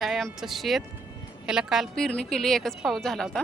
आहे आमचं शेत. ह्याला काल पेरणी केली, एकच पाऊस झाला होता.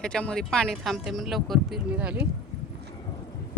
ह्याच्यामध्ये पाणी थांबते म्हणून लवकर पेरणी झाली.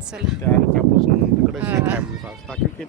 चला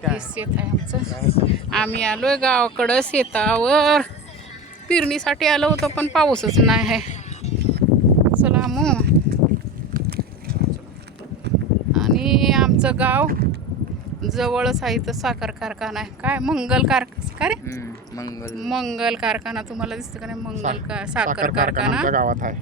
हे शेत आहे आमचं. आम्ही आलोय गावाकडं शेतावर. पेरणीसाठी आलो होतो पण पाऊसच नाही आहे. चला मग. आणि आमचं गाव जवळच आहे, इथं साखर कारखाना आहे. काय मंगल मंगल कारखाना तुम्हाला दिसतं का नाही? मंगल साखर कारखाना गावात आहे.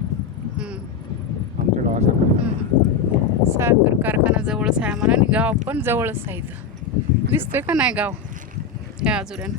आमच्या गावात साखर कारखाना जवळच आहे आम्हाला, आणि गाव पण जवळच आहे. इथं दिसतंय का नाही गाव ह्या अजुऱ्यानं?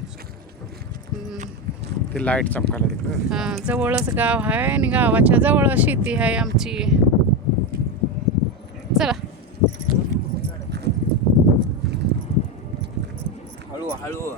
ते लाईट चमकायला तिकडं. हां, जवळच गाव आहे आणि गावाच्या जवळ शेती आहे आमची. चला हळू हळू.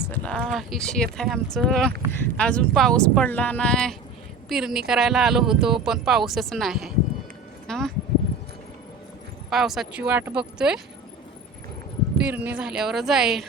चला ही शेत आहे आमचं. अजून पाऊस पडला नाही. पेरणी करायला आलो होतो पण पाऊसच नाही आहे. हां, पावसाची वाट बघतोय. पेरणी झाल्यावर जाईल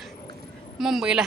मुंबईला.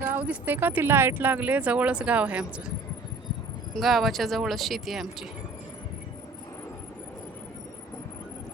गाव दिसते का? ती लाईट लागले. जवळच गाव आहे आमचं. गावाच्या जवळच शेती आहे आमची.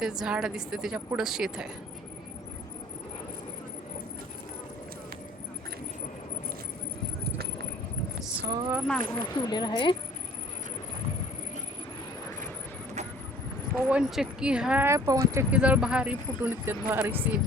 ते झाड दिसते, त्याच्या पुढं शेत आहे. नांगरून ठेवलेलं आहे. पवनचक्की आहे. पवनचक्की जवळ भारी फुटून निघतात, भारी सीन.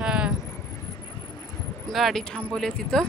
हा, गाडी थांबवली तिथं.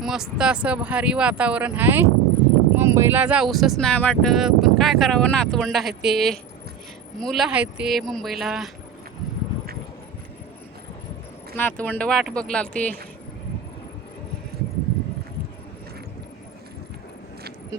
मस्त असं भारी वातावरण आहे. मुंबईला जाऊसच नाही वाटत, पण काय करावं, नातवंड आहे ते, मुलं आहेत ते मुंबईला. नातवंड वाट बघला ते.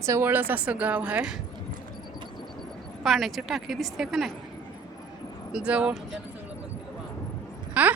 जवळच असं गाव आहे. पाण्याची टाकी दिसते का नाही जवळ? हा,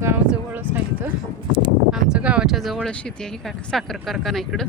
गाव जवळच आहे इथं. आमचं गावाच्या जवळ शेती आहे. का साखर कारखाना इकडं.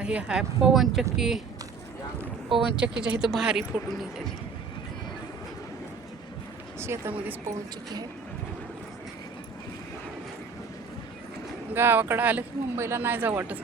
हे आहे पवनचक्की. पवनचक्कीच्या इथं भारी फुटून निघते. शेतामध्येच पवनचक्की आहे. गावाकडं आलं की मुंबईला नाही जाऊ वाटत.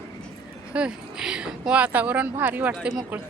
वातावरण भारी वाटते, मोकळं.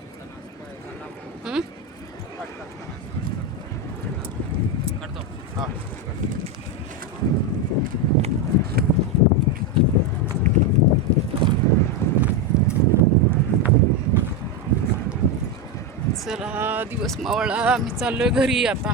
चला दिवस मावळा, आम्ही चाललोय घरी आता.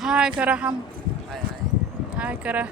हाय करा, हाय करा.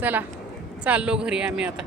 चला चाललो घरी आम्ही आता.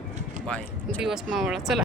बाय. दिवस मावळा. चला.